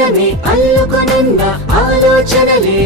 మనమే అల్లుకొనున్న ఆలోచనలే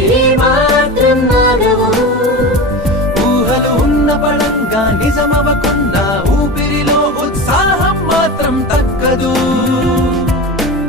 మాత్రం మానవు. ఊహలు ఉన్న పడంగా నిజమవకున్న ఊపిరిలో ఉత్సాహం మాత్రం తగ్గదు.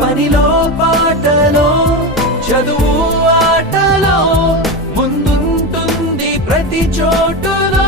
పనిలో పాటలో చదువు ఆటలో ముందుంటుంది ప్రతి చోటులో.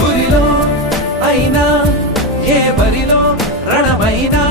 గురిలో అయినా ఏ బరిలో రణమైనా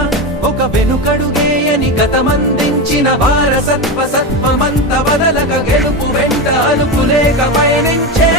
ఒక వెనుకడుగేయని గతమందించిన వారసత్వ సత్వమంత వదలక గెలుపు వెంట అలుపులేక పయనించే